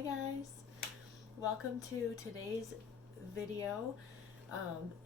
Hi guys, welcome to today's video.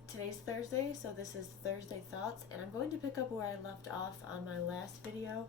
Today's Thursday, so this is Thursday Thoughts, and I'm going to pick up where I left off on my last video,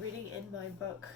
reading in my book,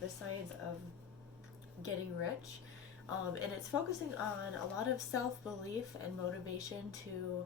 The Science of Getting Rich, and it's focusing on a lot of self-belief and motivation to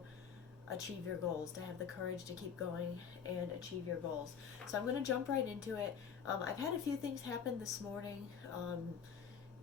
achieve your goals, to have the courage to keep going and achieve your goals. So I'm going to jump right into it. I've had a few things happen this morning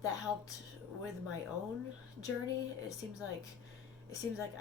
that helped with my own journey. It seems like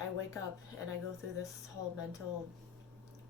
I wake up and I go through this whole mental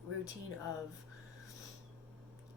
routine of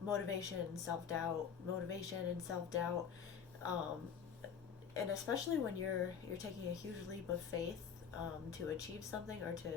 motivation and self-doubt, and especially when you're taking a huge leap of faith to achieve something or to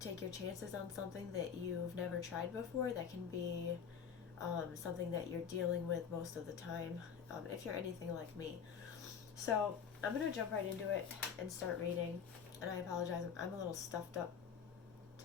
take your chances on something that you've never tried before, that can be something that you're dealing with most of the time, if you're anything like me. So I'm going to jump right into it and start reading, and I apologize, I'm a little stuffed up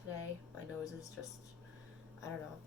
today. My nose is just, I don't know,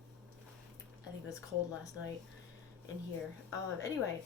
I think it was cold last night in here. Anyway,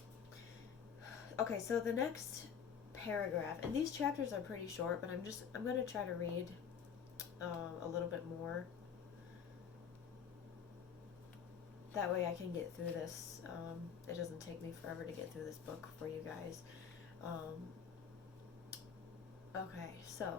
okay, so the next paragraph, and these chapters are pretty short, but I'm going to try to read a little bit more. That way I can get through this. It doesn't take me forever to get through this book for you guys. Okay, so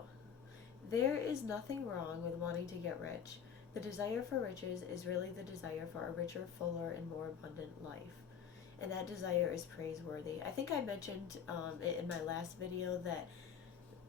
there is nothing wrong with wanting to get rich. The desire for riches is really the desire for a richer, fuller, and more abundant life. And that desire is praiseworthy. I think I mentioned in my last video that,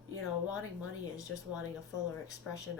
wanting money is just wanting a fuller expression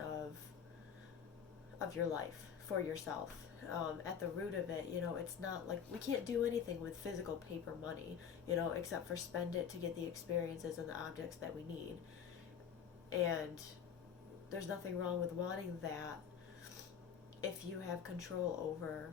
of your life for yourself. At the root of it, it's not like we can't do anything with physical paper money, except for spend it to get the experiences and the objects that we need. And there's nothing wrong with wanting that if you have control over,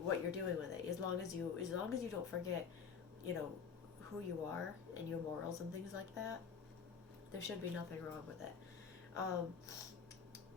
what you're doing with it. As long as you don't forget, who you are and your morals and things like that, there should be nothing wrong with it.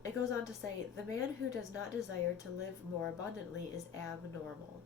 It goes on to say, the man who does not desire to live more abundantly is abnormal.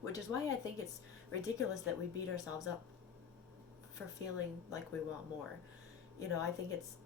Which is why I think it's ridiculous that we beat ourselves up for feeling like we want more. I think it's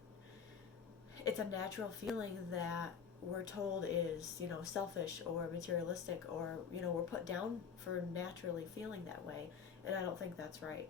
a natural feeling that we're told is, selfish or materialistic, or, we're put down for naturally feeling that way. And I don't think that's right.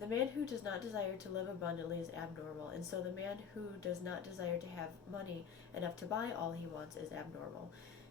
The man who does not desire to live abundantly is abnormal, and so the man who does not desire to have money enough to buy all he wants is abnormal.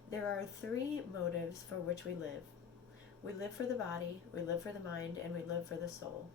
There are three motives for which we live. We live for the body, we live for the mind, and we live for the soul.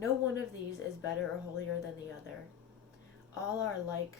No one of these is better or holier than the other. All are alike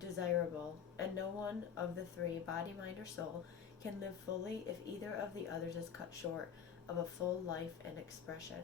desirable, and no one of the three, body, mind, or soul, can live fully if either of the others is cut short of a full life and expression.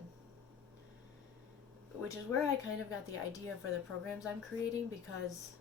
Which is where I kind of got the idea for the programs I'm creating, because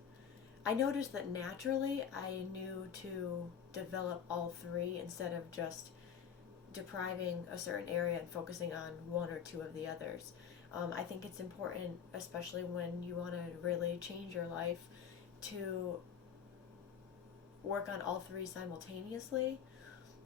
I noticed that naturally I knew to develop all three instead of just depriving a certain area and focusing on one or two of the others. I think it's important, especially when you want to really change your life, to work on all three simultaneously,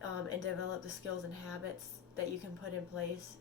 and develop the skills and habits that you can put in place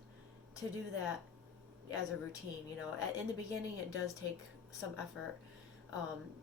to do that as a routine. In the beginning it does take some effort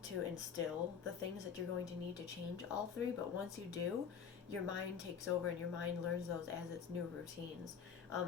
to instill the things that you're going to need to change all three, but once you do, your mind takes over and your mind learns those as its new routines.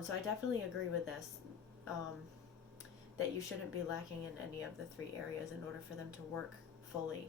So I definitely agree with this, that you shouldn't be lacking in any of the three areas in order for them to work fully.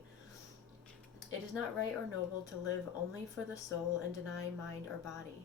It is not right or noble to live only for the soul and deny mind or body.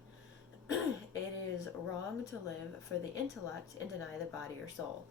It is wrong to live for the intellect and deny the body or soul.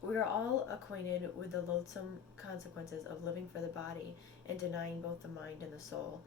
We are all acquainted with the loathsome consequences of living for the body and denying both the mind and the soul,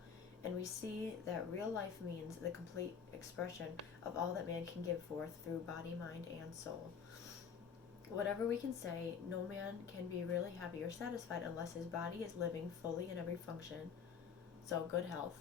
and we see that real life means the complete expression of all that man can give forth through body, mind, and soul. Whatever we can say, no man can be really happy or satisfied unless his body is living fully in every function, so good health,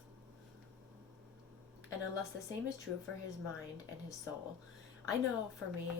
and unless the same is true for his mind and his soul. I know for me,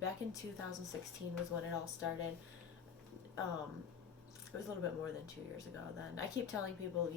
back in 2016 was when it all started. It was a little bit more than 2 years ago then. I keep telling people,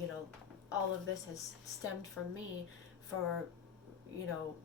all of this has stemmed from me for,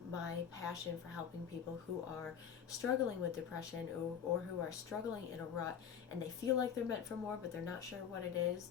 my passion for helping people who are struggling with depression, or who are struggling in a rut, and they feel like they're meant for more, but they're not sure what it is.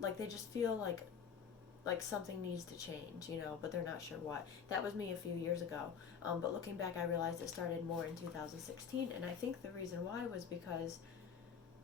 Like, they just feel like something needs to change, but they're not sure what. That was me a few years ago. But looking back, I realized it started more in 2016, and I think the reason why was because,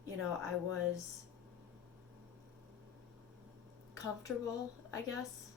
I was comfortable, I guess,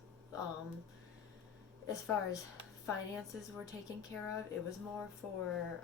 as far as finances were taken care of. It was more for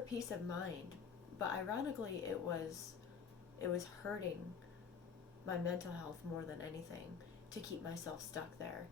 peace of mind, but ironically, it was hurting my mental health more than anything to keep myself stuck there.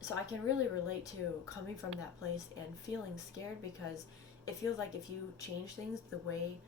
So I can really relate to coming from that place and feeling scared, because it feels like if you change things the way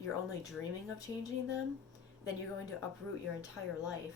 you're only dreaming of changing them, then you're going to uproot your entire life.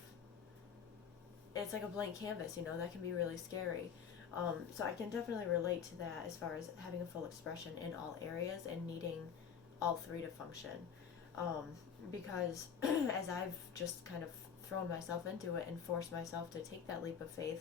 It's like a blank canvas, that can be really scary. So I can definitely relate to that as far as having a full expression in all areas and needing all three to function. Because as I've just kind of thrown myself into it and forced myself to take that leap of faith,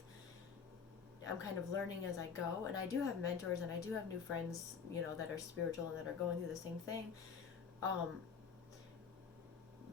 I'm kind of learning as I go. And I do have mentors, and I do have new friends, that are spiritual and that are going through the same thing.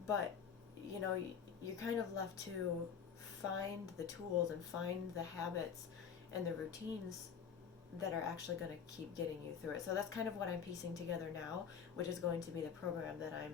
But, you're kind of left to find the tools and find the habits and the routines that are actually going to keep getting you through it. So that's kind of what I'm piecing together now, which is going to be the program that I'm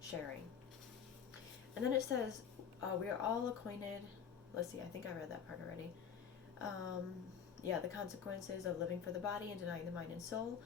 sharing. And then it says, we are all acquainted. Let's see, I think I read that part already. The consequences of living for the body and denying the mind and soul.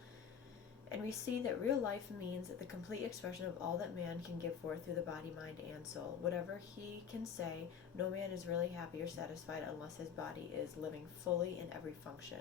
And we see that real life means the complete expression of all that man can give forth through the body, mind, and soul. Whatever he can say, no man is really happy or satisfied unless his body is living fully in every function.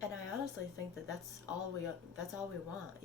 And I honestly think that that's all we want.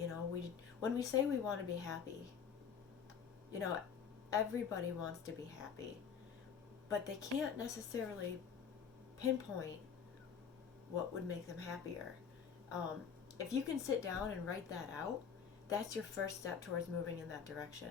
When we say we want to be happy, everybody wants to be happy, but they can't necessarily pinpoint what would make them happier. If you can sit down and write that out, that's your first step towards moving in that direction.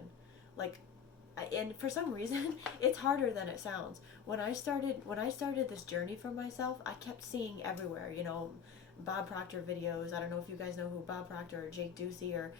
And for some reason, it's harder than it sounds. When I started this journey for myself, I kept seeing everywhere, Bob Proctor videos. I don't know if you guys know who Bob Proctor or Jake Ducey or,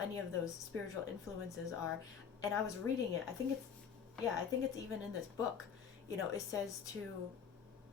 any of those spiritual influences are. And I was reading it. I think it's even in this book. It says to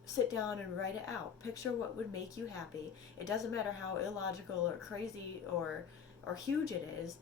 sit down and write it out. Picture what would make you happy. It doesn't matter how illogical or crazy or huge it is.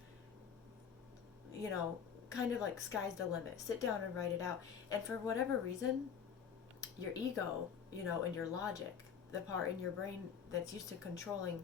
Kind of like sky's the limit. Sit down and write it out. And for whatever reason, your ego, and your logic, the part in your brain that's used to controlling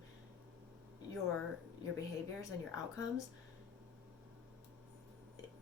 your behaviors and your outcomes,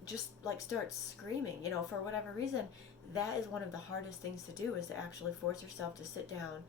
just starts screaming. For whatever reason, that is one of the hardest things to do, is to actually force yourself to sit down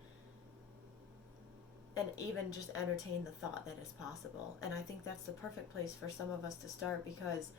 and even just entertain the thought that is possible. And I think that's the perfect place for some of us to start, because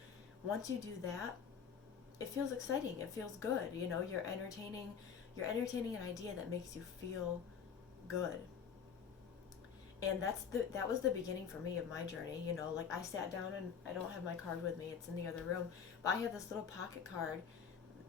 once you do that, it feels exciting. It feels good. You're entertaining an idea that makes you feel good. And that was the beginning for me of my journey. I sat down, and I don't have my card with me, it's in the other room, but I have this little pocket card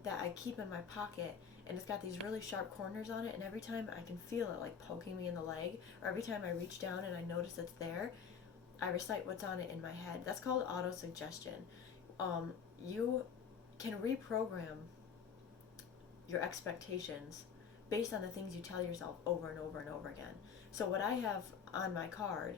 that I keep in my pocket, and it's got these really sharp corners on it, and every time I can feel it poking me in the leg, or every time I reach down and I notice it's there, I recite what's on it in my head. That's called auto-suggestion. You can reprogram your expectations based on the things you tell yourself over and over and over again. So what I have on my card,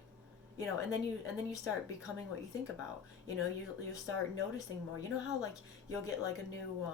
and then you start becoming what you think about. You start noticing more. How you'll get a new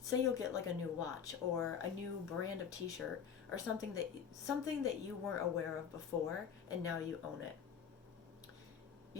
say you'll get a new watch or a new brand of t-shirt or something that you weren't aware of before, and now you own it.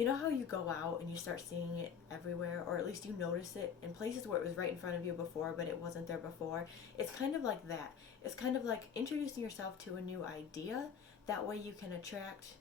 How you go out and you start seeing it everywhere, or at least you notice it in places where it was right in front of you before, but it wasn't there before. It's kind of like that. It's kind of like introducing yourself to a new idea. That way you can attract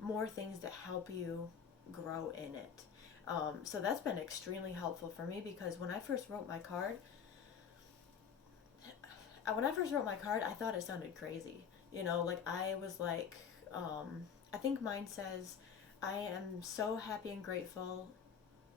more things that help you grow in it. So that's been extremely helpful for me, because when I first wrote my card, I thought it sounded crazy. I was I think mine says, I am so happy and grateful.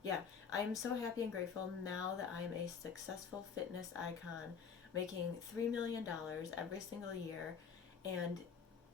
Yeah, I am so happy and grateful now that I am a successful fitness icon, making $3 million every single year and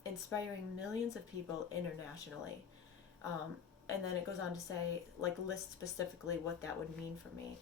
inspiring millions of people internationally. Um, and then it goes on to say, like, list specifically what that would mean for me.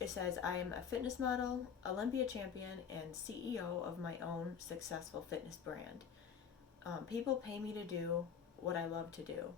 It says, I am a fitness model, Olympia champion, and CEO of my own successful fitness brand. People pay me to do what I love to do.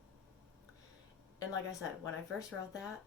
And like I said, when I first wrote that,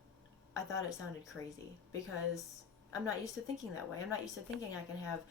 I thought it sounded crazy because I'm not used to thinking that way. I'm not used to thinking I can have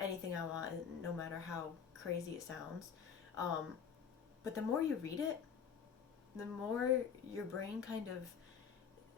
anything I want, no matter how crazy it sounds. But the more you read it, the more your brain kind of...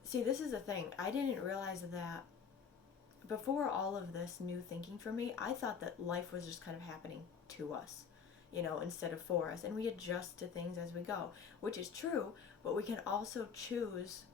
See, this is the thing. I didn't realize that before all of this new thinking for me, I thought that life was just kind of happening to us, instead of for us. And we adjust to things as we go, which is true, but we can also choose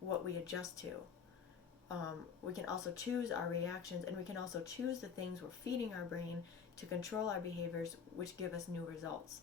what we adjust to. We can also choose our reactions, and we can also choose the things we're feeding our brain to control our behaviors, which give us new results.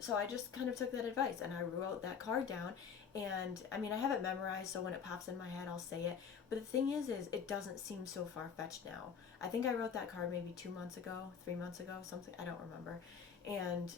So I just kind of took that advice and I wrote that card down. And I mean, I have it memorized, so when it pops in my head, I'll say it. But the thing is it doesn't seem so far-fetched now. I think I wrote that card maybe 2 months ago, 3 months ago, something. I don't remember. And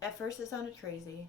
at first it sounded crazy.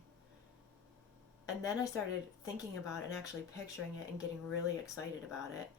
And then I started thinking about it and actually picturing it and getting really excited about it.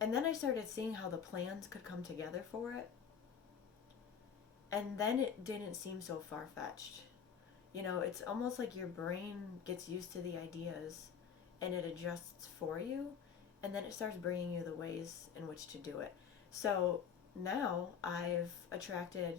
And then I started seeing how the plans could come together for it. And then it didn't seem so far-fetched. It's almost like your brain gets used to the ideas and it adjusts for you, and then it starts bringing you the ways in which to do it. So now I've attracted,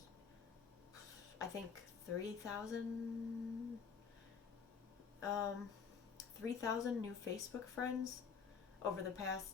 I think, 3,000 new Facebook friends over the past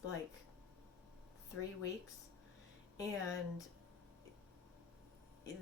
3 weeks, and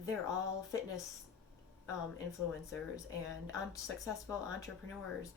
they're all fitness influencers and successful entrepreneurs,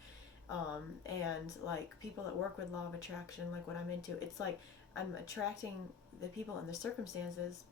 and people that work with law of attraction, like what I'm into. It's like I'm attracting the people and the circumstances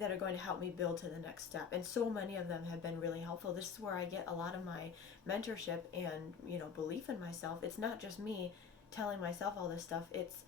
that are going to help me build to the next step, and so many of them have been really helpful. This is where I get a lot of my mentorship and belief in myself. It's not just me telling myself all this stuff. It's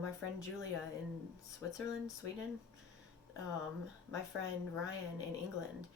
my friend Julia in Sweden, my friend Ryan in England,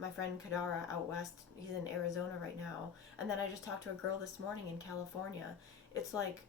my friend Kadara out west. He's in Arizona right now. And then I just talked to a girl this morning in California. It's like,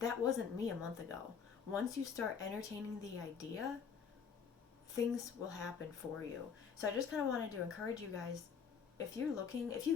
that wasn't me a month ago. Once you start entertaining the idea, things will happen for you. So I just kind of wanted to encourage you guys, if you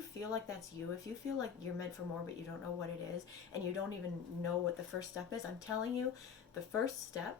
feel like that's you, if you feel like you're meant for more but you don't know what it is, and you don't even know what the first step is, I'm telling you, the first step,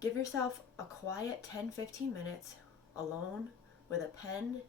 give yourself a quiet 10-15 minutes alone with a pen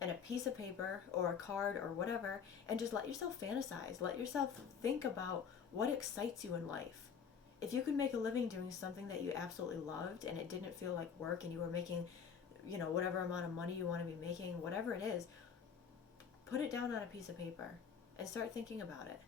and a piece of paper or a card or whatever, and just let yourself fantasize. Let yourself think about what excites you in life. If you could make a living doing something that you absolutely loved and it didn't feel like work, and you were making, whatever amount of money you want to be making, whatever it is, put it down on a piece of paper and start thinking about it.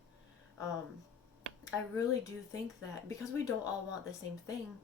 I really do think that because we don't all want the same thing,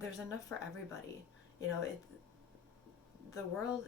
there's enough for everybody. The world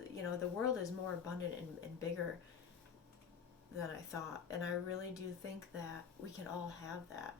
is more abundant and bigger than I thought, and I really do think that we can all have that.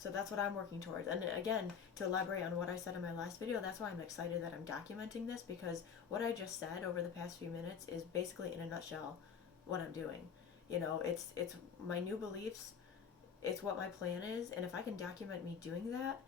So that's what I'm working towards. And again, to elaborate on what I said in my last video, that's why I'm excited that I'm documenting this, because what I just said over the past few minutes is basically, in a nutshell, what I'm doing. It's my new beliefs, it's what my plan is, and if I can document me doing that,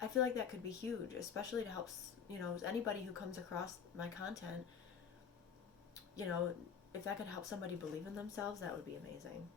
I feel like that could be huge, especially to help, anybody who comes across my content, if that could help somebody believe in themselves, that would be amazing.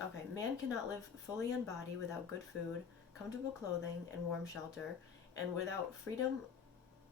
Okay, man cannot live fully in body without good food, comfortable clothing, and warm shelter, and without freedom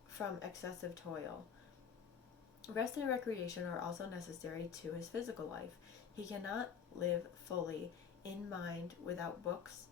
from excessive toil. Rest and recreation are also necessary to his physical life. He cannot live fully in mind without books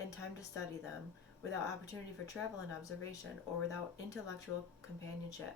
and time to study them, without opportunity for travel and observation, or without intellectual companionship.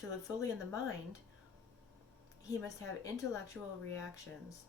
To live fully in the mind, he must have intellectual reactions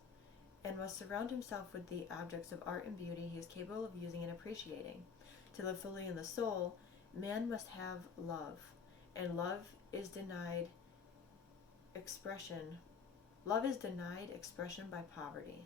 and must surround himself with the objects of art and beauty he is capable of using and appreciating. To live fully in the soul, man must have love, and love is denied expression. Love is denied expression by poverty.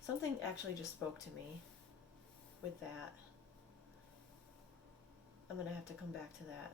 Something actually just spoke to me with that. I'm going to have to come back to that.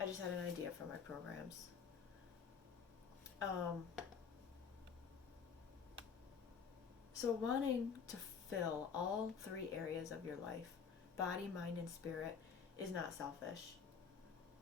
I just had an idea for my programs. So wanting to fill all three areas of your life, body, mind, and spirit, is not selfish.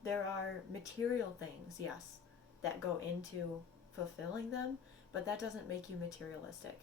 There are material things, yes, that go into fulfilling them, but that doesn't make you materialistic.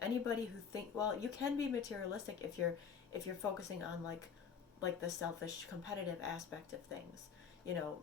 Anybody who you can be materialistic if you're focusing on like the selfish competitive aspect of things, you know.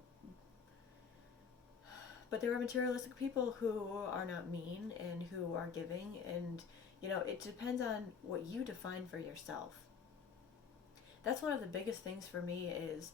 But there are materialistic people who are not mean and who are giving, and it depends on what you define for yourself. That's one of the biggest things for me is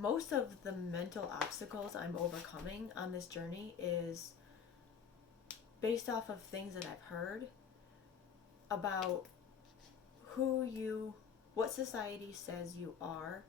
most of the mental obstacles I'm overcoming on this journey is based off of things that I've heard about what society says you are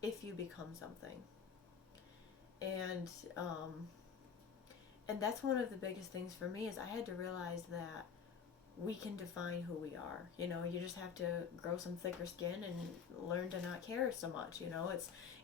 if you become something. And that's one of the biggest things for me is I had to realize that we can define who we are. You just have to grow some thicker skin and learn to not care so much.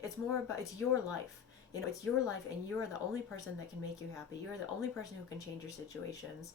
It's more about, it's your life. It's your life, and you are the only person that can make you happy. You are the only person who can change your situations,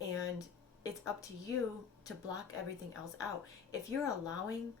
and it's up to you to block everything else out. If you're allowing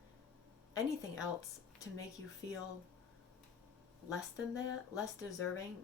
anything else to make you feel less than that, less deserving,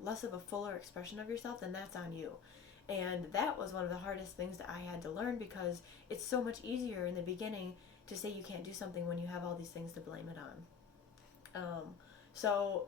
less of a fuller expression of yourself, then that's on you. And that was one of the hardest things that I had to learn, because it's so much easier in the beginning to say you can't do something when you have all these things to blame it on. So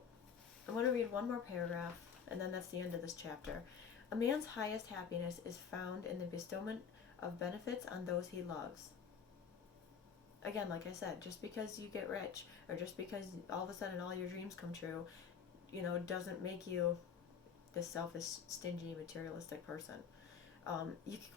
I want to read one more paragraph, and then that's the end of this chapter. A man's highest happiness is found in the bestowment of benefits on those he loves. Again, like I said, just because you get rich, or just because all of a sudden all your dreams come true, doesn't make you this selfish, stingy, materialistic person.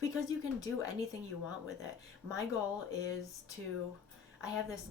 Because you can do anything you want with it. My goal is I have this,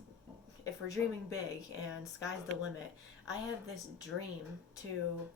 if we're dreaming big and sky's the limit, I have this dream to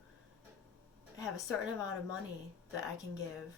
have a certain amount of money that I can give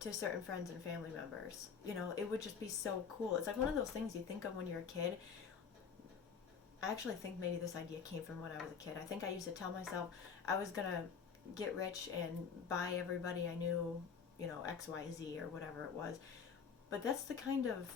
to certain friends and family members. It would just be so cool. It's like one of those things you think of when you're a kid. I actually think maybe this idea came from when I was a kid. I think I used to tell myself I was going to get rich and buy everybody I knew, XYZ or whatever it was. But that's the kind of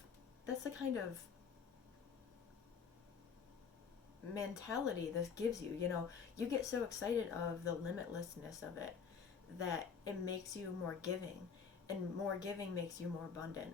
mentality this gives you. You get so excited of the limitlessness of it that it makes you more giving, and more giving makes you more abundant.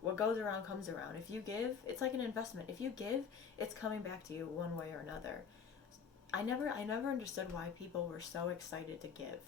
What goes around comes around. If you give, it's like an investment. If you give, it's coming back to you one way or another. I never understood why people were so excited to give.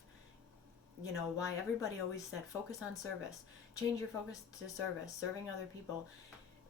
Why everybody always said focus on service, change your focus to service, serving other people.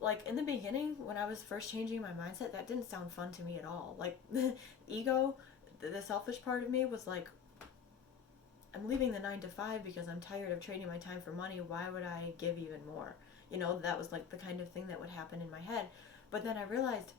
Like in the beginning, when I was first changing my mindset, that didn't sound fun to me at all. Like ego, the selfish part of me was like, I'm leaving the 9-to-5 because I'm tired of trading my time for money. Why would I give even more? That was like the kind of thing that would happen in my head. But then I realized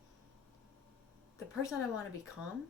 the person I want to become,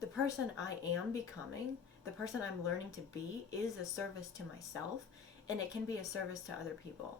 the person I am becoming, the person I'm learning to be, is a service to myself, and it can be a service to other people.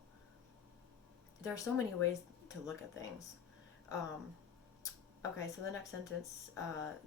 There are so many ways to look at things. Okay, so the next sentence,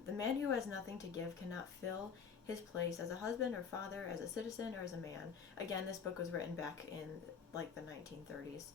the man who has nothing to give cannot fill his place as a husband or father, as a citizen, or as a man. Again, this book was written back in like the 1930s.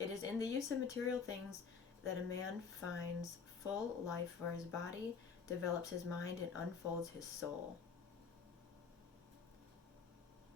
It is in the use of material things that a man finds full life for his body, develops his mind, and unfolds his soul.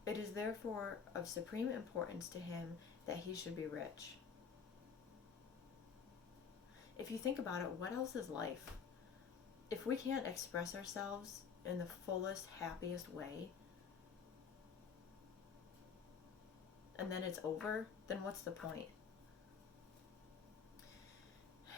It is therefore of supreme importance to him that he should be rich. If you think about it, what else is life? If we can't express ourselves in the fullest, happiest way, and then it's over, then what's the point?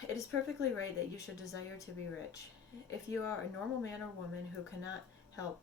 It is perfectly right that you should desire to be rich. If you are a normal man or woman who cannot help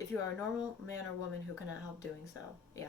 if you are a normal man or woman who cannot help doing so, yeah,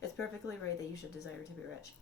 it's perfectly right that you should desire to be rich.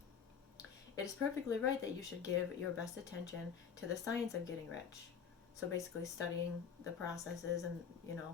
It is perfectly right that you should give your best attention to the science of getting rich. So basically studying the processes and,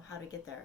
how to get there.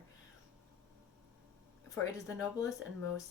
For it is the noblest and most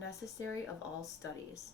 necessary of all studies.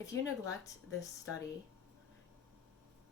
If you neglect this study,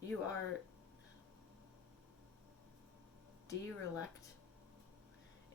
you are derelict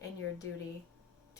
in your duty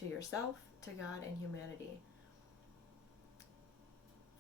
to yourself, to God, and humanity.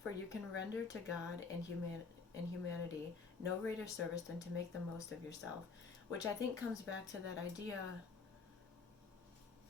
For you can render to God and humanity no greater service than to make the most of yourself, which I think comes back to that idea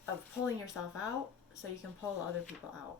of pulling yourself out so you can pull other people out,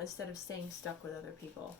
instead of staying stuck with other people,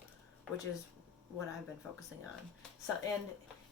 which is what I've been focusing on. So, and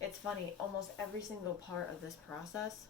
it's funny, almost every single part of this process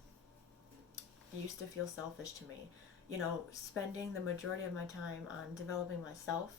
used to feel selfish to me. Spending the majority of my time on developing myself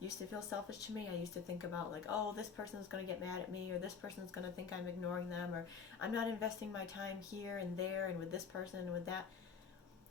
used to feel selfish to me. I used to think about like, oh, this person's going to get mad at me, or this person's going to think I'm ignoring them, or I'm not investing my time here and there and with this person and with that.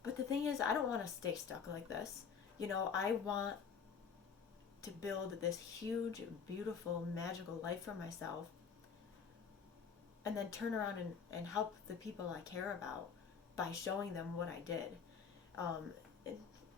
But the thing is, I don't want to stay stuck like this. I want to build this huge, beautiful, magical life for myself, and then turn around and help the people I care about by showing them what I did.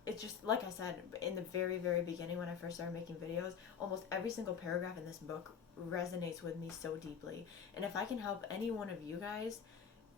It's just, like I said, in the very, very beginning when I first started making videos, almost every single paragraph in this book resonates with me so deeply. And if I can help any one of you guys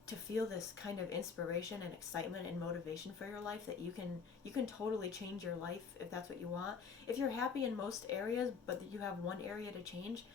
to feel this kind of inspiration and excitement and motivation for your life, that you can totally change your life if that's what you want. If you're happy in most areas, but you have one area to change,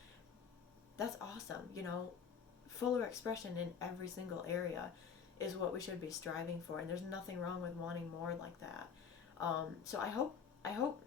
that's awesome. Fuller expression in every single area is what we should be striving for, and there's nothing wrong with wanting more like that. So I hope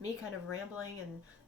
me kind of rambling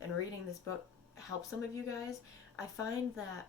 and reading this book helps some of you guys. I find that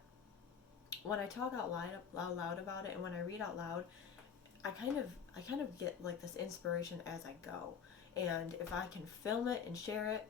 when I talk out loud about it, and when I read out loud, I kind of get like this inspiration as I go. And if I can film it and share it,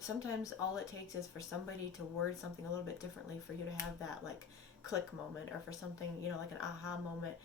sometimes all it takes is for somebody to word something a little bit differently for you to have that like click moment, or for something, like an aha moment.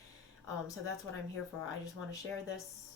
So that's what I'm here for. I just want to share this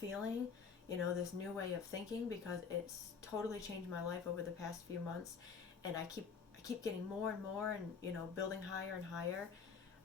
feeling, this new way of thinking, because it's totally changed my life over the past few months, and I keep getting more and more, and building higher and higher,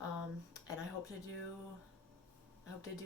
and I hope to do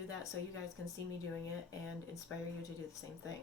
that so you guys can see me doing it and inspire you to do the same thing.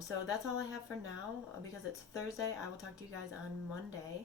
So that's all I have for now, because it's Thursday. I will talk to you guys on Monday,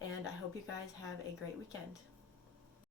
and I hope you guys have a great weekend.